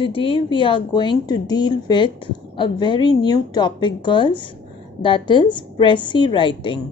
Today we are going to deal with a very new topic, girls, that is Précis writing,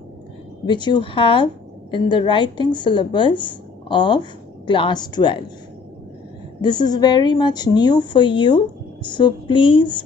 which you have in the writing syllabus of class 12. This is very much new for you, so please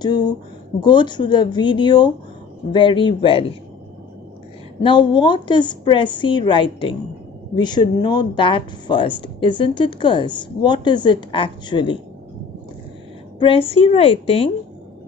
do go through the video very well. Now, what is Précis writing? We should know that first, isn't it, girls? What is it actually? Précis writing,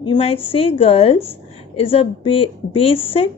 you might say, girls, is a basic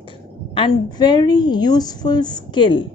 and very useful skill.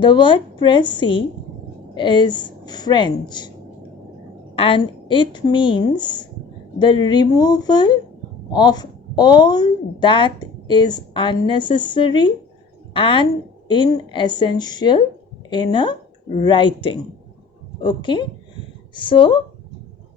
The word précis is French and it means the removal of all that is unnecessary and inessential in a writing. Okay, so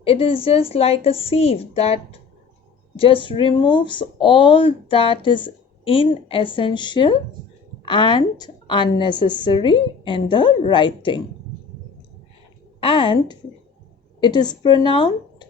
it is just like a sieve that just removes all that is inessential and unnecessary in the writing, and it is pronounced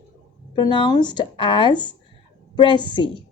as précis,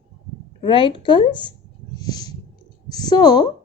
right, girls? So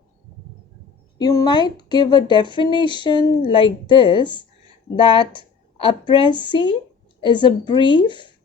you might give a definition like this, that a précis is a brief,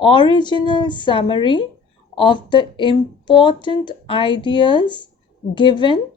original summary of the important ideas given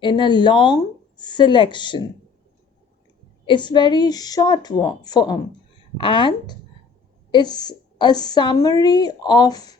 in a long selection. It's very short form and it's a summary of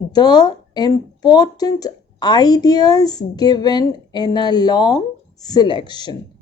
the important ideas given in a long selection,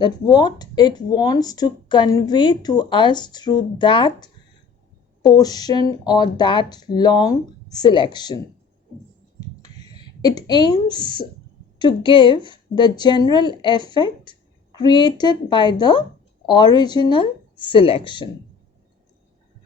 that what it wants to convey to us through that portion or that long selection. It aims to give the general effect created by the original selection.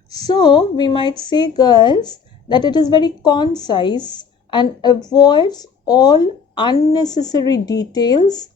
So we might say, girls, that it is very concise and avoids all unnecessary details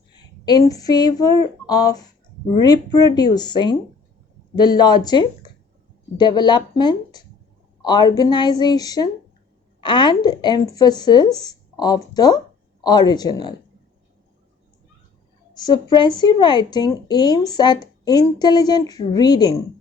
in favor of reproducing the logic, development, organization, and emphasis of the original. So Précis writing aims at intelligent reading.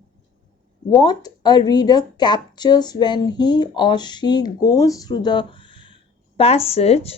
What a reader captures when he or she goes through the passage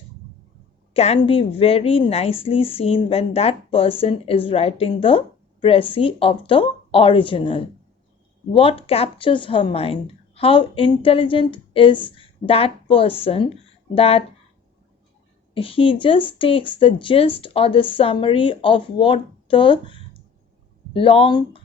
can be very nicely seen when that person is writing the précis of the original. What captures her mind? How intelligent is that person that he just takes the gist or the summary of what the long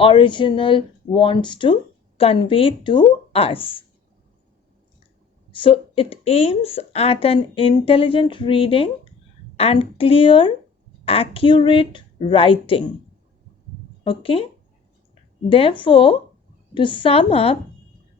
original wants to convey to us. So it aims at an intelligent reading and clear, accurate writing. Okay? Therefore, to sum up,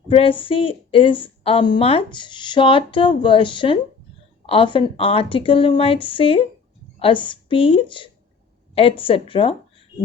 Précis is a much shorter version of an article, you might say, a speech, etc.,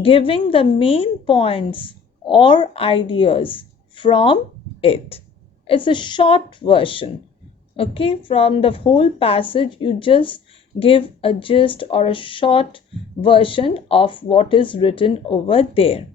giving the main points or ideas from it. It's a short version. Okay, from the whole passage, you just give a gist or a short version of what is written over there.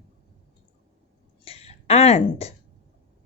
And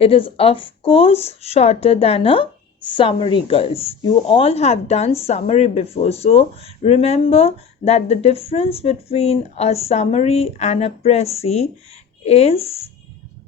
it is, of course, shorter than a summary, girls. You all have done summary before, so remember that the difference between a summary and a précis is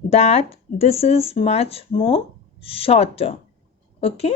that this is much more shorter. Okay,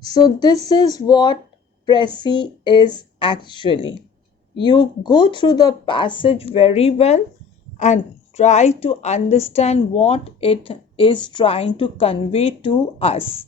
so this is what précis is actually. You go through the passage very well and try to understand what it is trying to convey to us,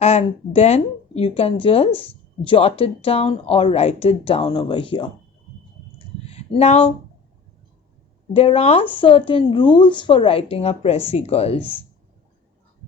and then you can just jot it down or write it down over here. Now, there are certain rules for writing a précis, girls.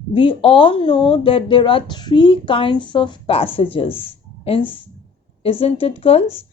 We all know that there are 3 kinds of passages, isn't it, girls?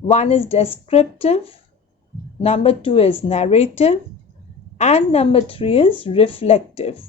One is descriptive, number 2 is narrative, And number 3 is reflective.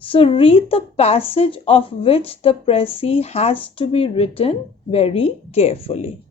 So read the passage of which the précis has to be written very carefully.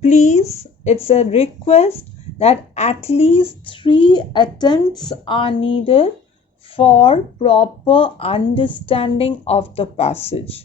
Please, it's a request that at least 3 attempts are needed for proper understanding of the passage.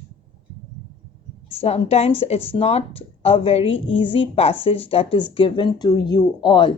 Sometimes it's not a very easy passage that is given to you all.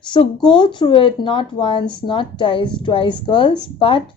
So go through it not once, not twice, girls, but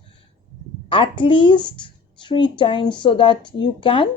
at least 3 times so that you can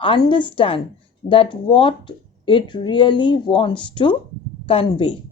understand that what it really wants to convey.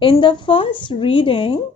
In the first reading,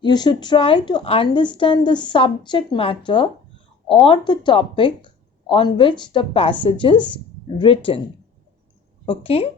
you should try to understand the subject matter or the topic on which the passage is written. Okay?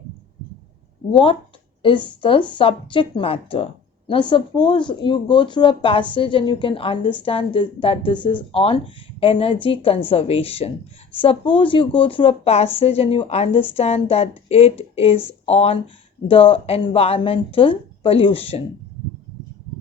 What is the subject matter? Now suppose you go through a passage and you can understand that this is on energy conservation. Suppose you go through a passage and you understand that it is on the environmental pollution.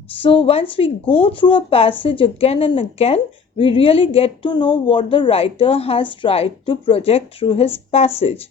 So once we go through a passage again and again, we really get to know what the writer has tried to project through his passage.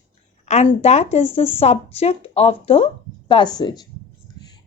And that is the subject of the passage.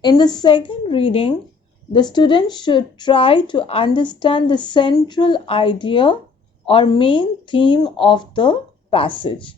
In the second reading, the student should try to understand the central idea or main theme of the passage.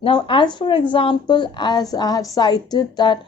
Now, as for example, as I have cited that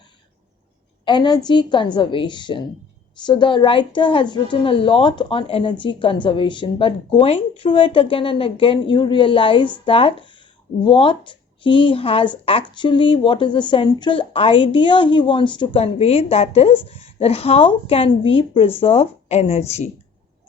energy conservation. So the writer has written a lot on energy conservation, but going through it again and again, you realize that what he has actually, what is the central idea he wants to convey, that is that how can we preserve energy?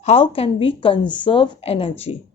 How can we conserve energy?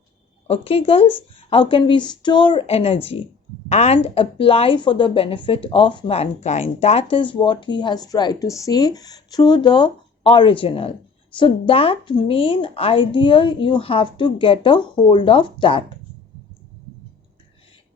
Okay, girls, how can we store energy and apply for the benefit of mankind? That is what he has tried to say through the original. So that main idea, you have to get a hold of that.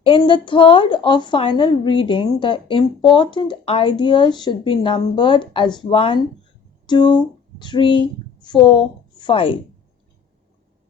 In the third or final reading, the important ideas should be numbered as 1, 2, 3, 4, 5.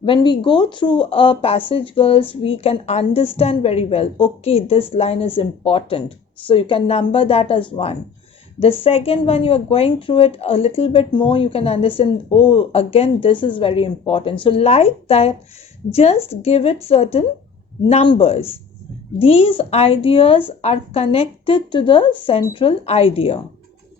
When we go through a passage, girls, we can understand very well, okay, this line is important. So you can number that as 1. The second one, you are going through it a little bit more, you can understand, oh, again, this is very important. So like that, just give it certain numbers. These ideas are connected to the central idea.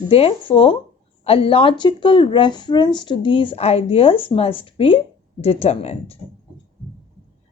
Therefore, a logical reference to these ideas must be determined.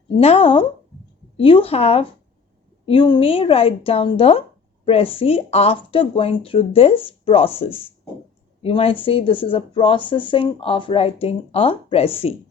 Now, you may write down the précis after going through this process. You might say this is a processing of writing a précis.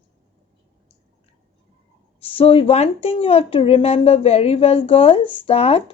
So one thing you have to remember very well, girls, that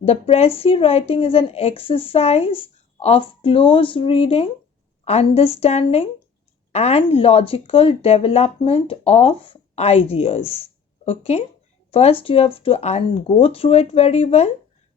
the précis writing is an exercise of close reading, understanding, and logical development of ideas. Okay, first you have to go through it very well,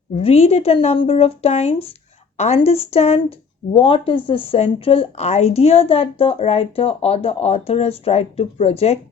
read it a number of times, understand what is the central idea that the writer or the author has tried to project,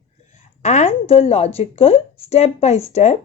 and the logical step by step.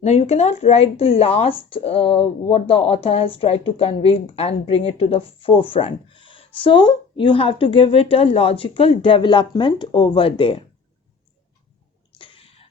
Now you cannot write the last what the author has tried to convey and bring it to the forefront. So you have to give it a logical development over there.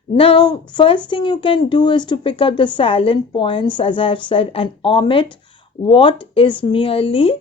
Now, first thing you can do is to pick up the salient points, as I have said, and omit what is merely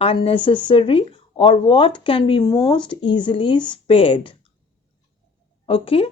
unnecessary or what can be most easily spared. Okay?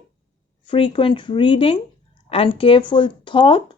Frequent reading and careful thought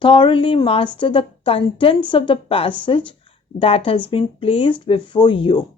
thoroughly master the contents of the passage that has been placed before you.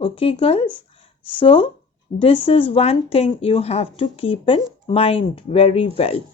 Okay, girls? So, this is one thing you have to keep in mind very well.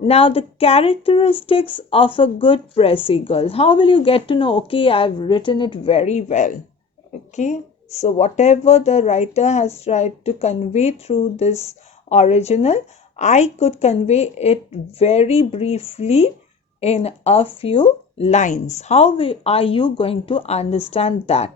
Now, the characteristics of a good précis, girls. How will you get to know, okay, I've written it very well. Okay, so whatever the writer has tried to convey through this original, I could convey it very briefly in a few lines. How are you going to understand that?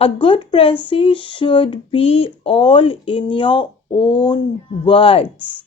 A good précis should be all in your own words.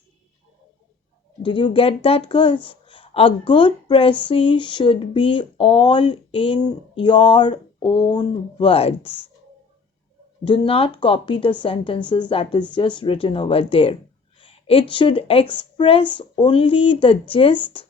Did you get that, girls? A good précis should be all in your own words. Do not copy the sentences that is just written over there. It should express only the gist,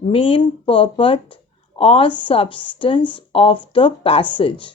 main purport, or substance of the passage,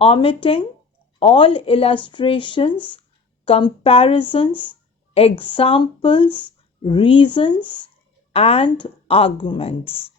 omitting all illustrations, comparisons, examples, reasons, and arguments.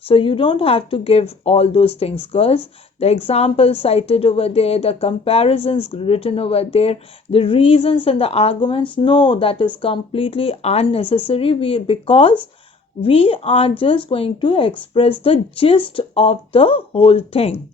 So you don't have to give all those things, girls. The examples cited over there, the comparisons written over there, the reasons and the arguments, no, that is completely unnecessary because we are just going to express the gist of the whole thing.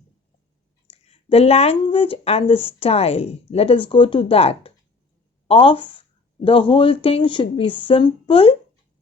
The language and the style, let us go to that, of the whole thing should be simple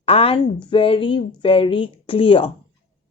and very, very clear.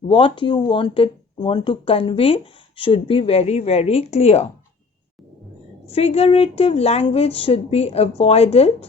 What you want to convey should be very, very clear. Figurative language should be avoided.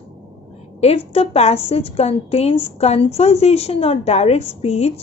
If the passage contains conversation or direct speech,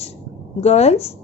girls,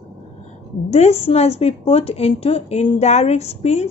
this must be put into indirect speech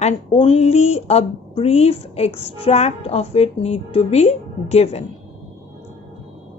and only a brief extract of it need to be given.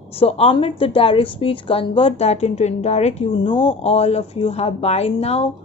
So omit the direct speech, convert that into indirect. You know, all of you have by now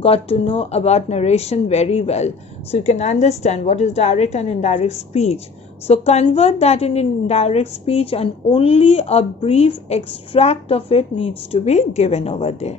got to know about narration very well. So you can understand what is direct and indirect speech. So convert that into indirect speech and only a brief extract of it needs to be given over there.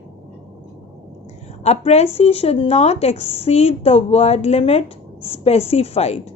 A précis should not exceed the word limit specified.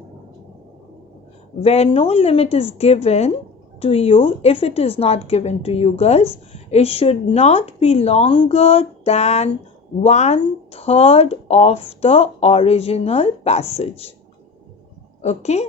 Where no limit is given to you, if it is not given to you, girls, it should not be longer than 1/3 of the original passage. Okay,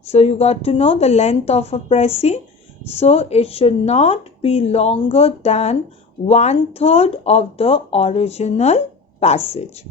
so you got to know the length of a précis. So it should not be longer than 1/3 of the original passage.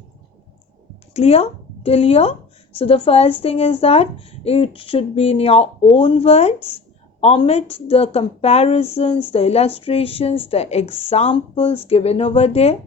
Clear till here? So the first thing is that it should be in your own words. Omit the comparisons, the illustrations, the examples given over there.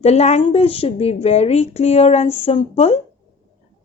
The language should be very clear and simple.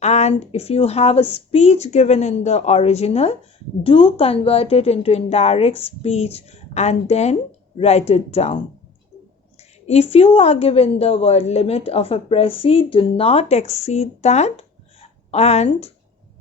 And if you have a speech given in the original, do convert it into indirect speech and then write it down. If you are given the word limit of a précis, do not exceed that. And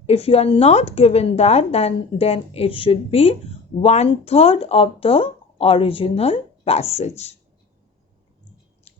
if you are not given that, then it should be 1/3 of the original passage.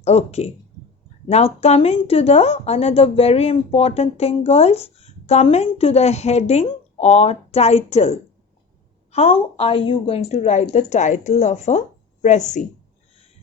Okay. Now coming to the another very important thing, girls, coming to the heading or title. How are you going to write the title of a précis?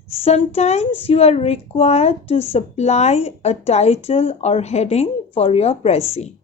Sometimes you are required to supply a title or heading for your précis.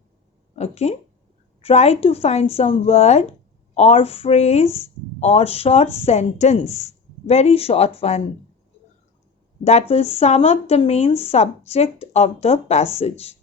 Okay? Try to find some word or phrase or short sentence, very short one, that will sum up the main subject of the passage.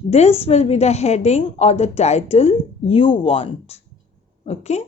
This will be the heading or the title you want. Okay?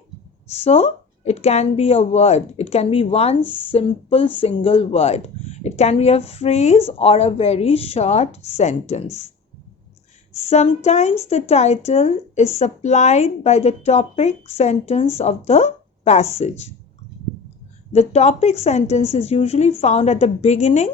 So it can be a word. It can be one simple single word. It can be a phrase or a very short sentence. Sometimes the title is supplied by the topic sentence of the passage. The topic sentence is usually found at the beginning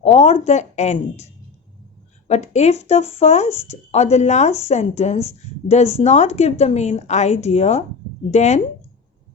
or the end. But if the first or the last sentence does not give the main idea, then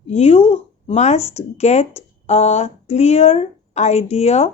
you must get a clear idea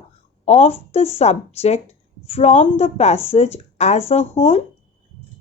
of the subject from the passage as a whole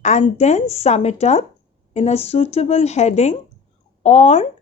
and then sum it up in a suitable heading or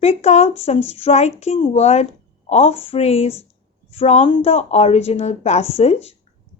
pick out some striking word or phrase from the original passage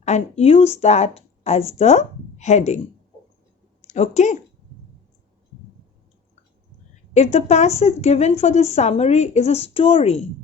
and use that as the heading. Okay. If the passage given for the summary is a story,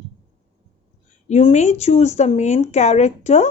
you may choose the main character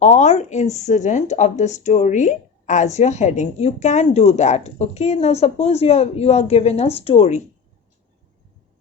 or incident of the story as your heading. You can do that. Okay, now suppose you are given a story.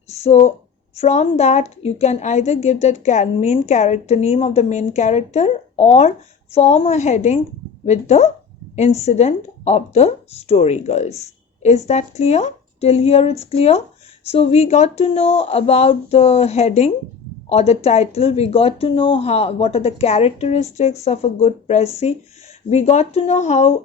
So from that you can either give that main character, name of the main character, or form a heading with the incident of the story, girls. Is that clear? Till here it's clear. So we got to know about the heading or the title. We got to know what are the characteristics of a good précis. We got to know how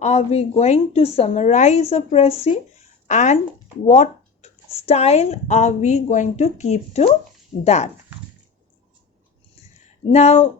are we going to summarize a précis, and what style are we going to keep to that. Now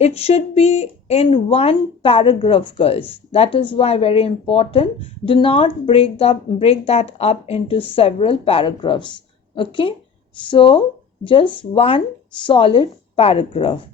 it should be in one paragraph, girls. That is why very important. Do not break that up into several paragraphs. Okay, so just one solid paragraph.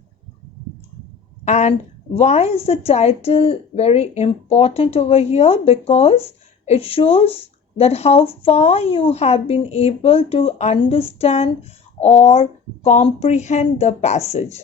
And why is the title very important over here? Because it shows that how far you have been able to understand or comprehend the passage.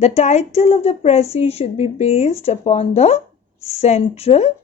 The title of the précis should be based upon the central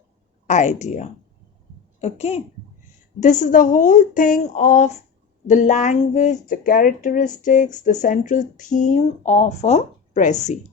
idea. Okay, this is the whole thing of the language, the characteristics, the central theme of a précis.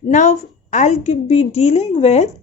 Now I'll be dealing with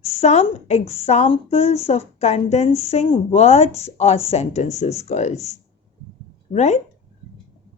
some examples of condensing words or sentences, girls. Right?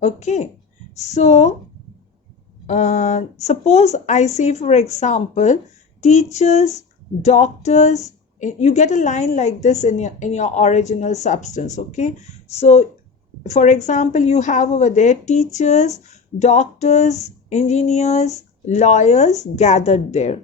Okay. So suppose I say, for example, teachers, doctors. You get a line like this in your original substance. Okay. So for example, you have over there teachers, doctors, engineers, lawyers gathered there.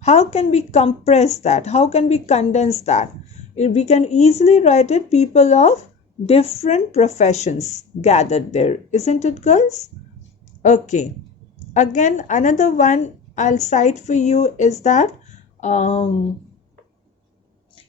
How can we compress that? How can we condense that? We can easily write it, people of different professions gathered there. Isn't it, girls? Okay. Again, another one I'll cite for you is that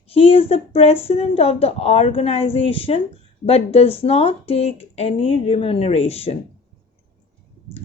he is the president of the organization but does not take any remuneration.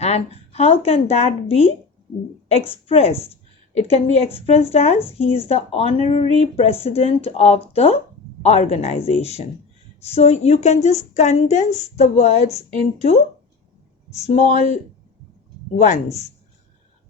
And how can that be expressed? It can be expressed as he is the honorary president of the organization. So you can just condense the words into small ones.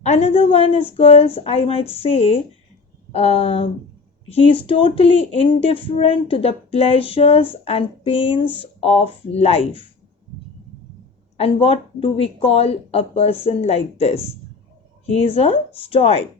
Another one is, girls, I might say he is totally indifferent to the pleasures and pains of life. And what do we call a person like this? He is a stoic,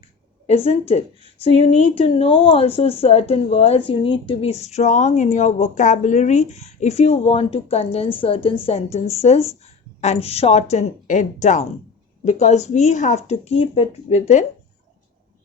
isn't it? So you need to know also certain words. You need to be strong in your vocabulary if you want to condense certain sentences and shorten it down, because we have to keep it within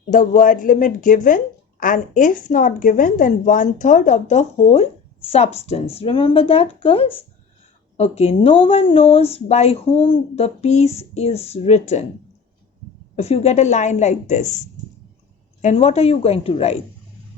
the word limit given, and if not given, then 1/3 of the whole substance. Remember that, girls? Okay, no one knows by whom the piece is written. If you get a line like this, and what are you going to write?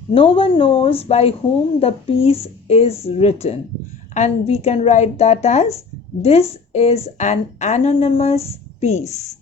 No one knows by whom the piece is written. And we can write that as, this is an anonymous piece.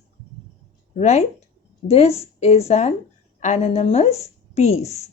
Right? This is an anonymous piece.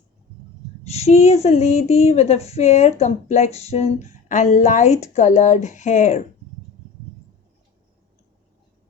She is a lady with a fair complexion and light colored hair.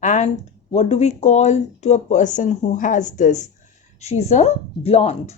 And what do we call to a person who has this? She's a blonde.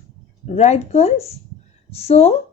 Right, girls? So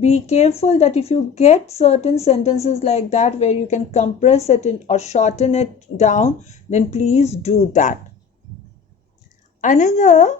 be careful that if you get certain sentences like that where you can compress it or shorten it down, then please do that. Another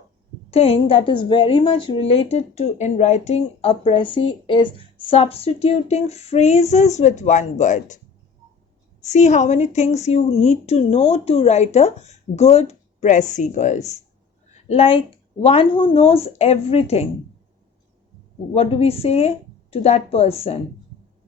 thing that is very much related to in writing a précis is substituting phrases with one word. See how many things you need to know to write a good précis, girls. Like one who knows everything. What do we say to that person?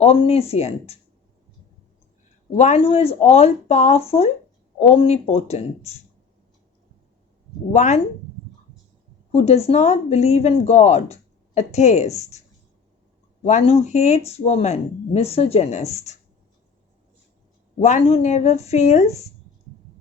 Omniscient. One who is all powerful, omnipotent. One who does not believe in God, atheist. One who hates women, misogynist. One who never fails,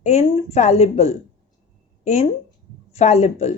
infallible. Infallible.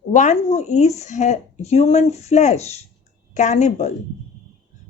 One who eats human flesh, cannibal.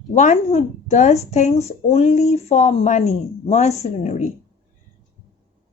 One who does things only for money, mercenary.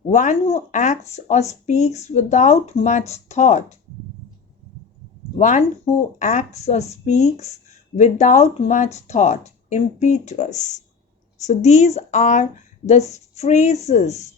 One who acts or speaks without much thought. One who acts or speaks without much thought, impetuous. So these are the phrases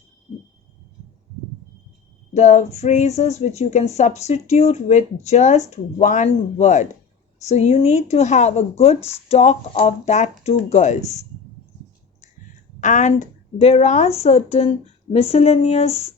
which you can substitute with just one word. So you need to have a good stock of that too, girls. And there are certain miscellaneous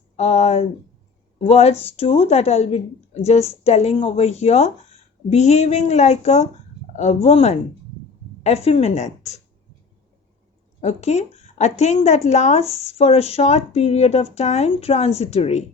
words too that I'll be just telling over here. Behaving like a woman, effeminate. Okay, a thing that lasts for a short period of time, transitory.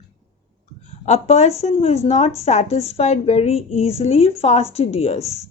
A person who is not satisfied very easily, fastidious.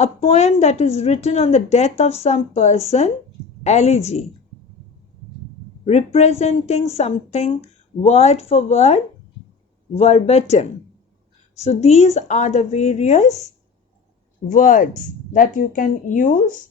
A poem that is written on the death of some person, elegy. Representing something word for word, verbatim. So these are the various words that you can use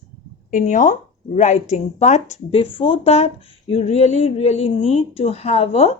in your writing. But before that, you really need to have a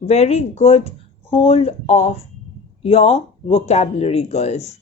very good hold of your vocabulary, girls.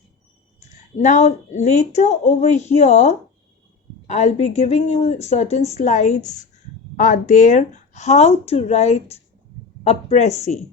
Now later over here, I'll be giving you certain slides are there how to write a précis.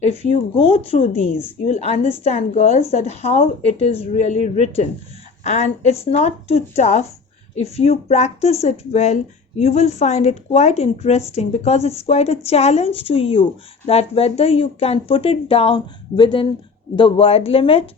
If you go through these, you will understand, girls, that how it is really written, and it's not too tough. If you practice it well, you will find it quite interesting, because it's quite a challenge to you that whether you can put it down within the word limit,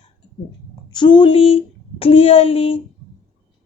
truly, clearly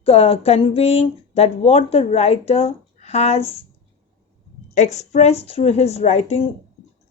conveying that what the writer has expressed through his writing,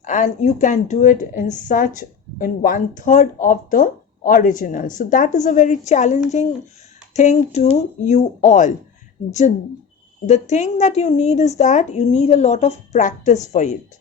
and you can do it in 1/3 of the original. So that is a very challenging thing to you all. The thing that you need is that you need a lot of practice for it,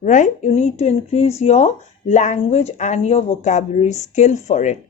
right? You need to increase your language and your vocabulary skill for it,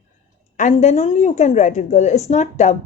and then only you can write it, girl. It's not tough,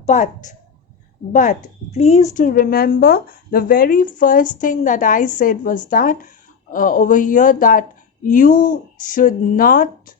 but please to remember, the very first thing that I said was that over here, that you should not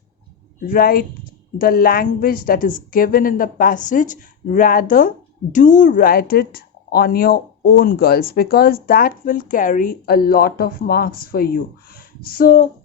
write the language that is given in the passage. Rather, do write it on your own, girls, because that will carry a lot of marks for you. So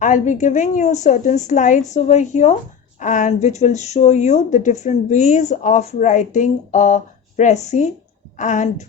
I'll be giving you certain slides over here, and which will show you the different ways of writing a précis, and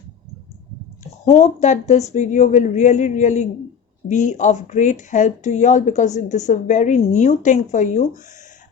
hope that this video will really be of great help to you all, because this is a very new thing for you,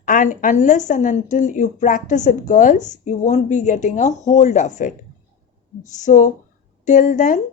and unless and until you practice it, girls, you won't be getting a hold of it. So till then,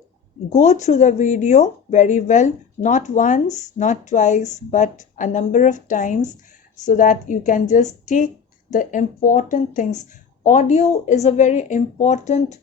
go through the video very well, not once, not twice, but a number of times, so that you can just take the important things. Audio is a very important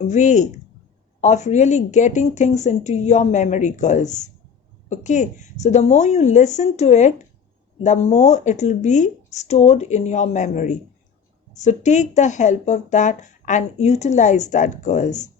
way of really getting things into your memory, girls. Okay, so the more you listen to it, the more it will be stored in your memory. So take the help of that and utilize that, girls.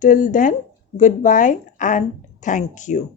Till then, goodbye and thank you.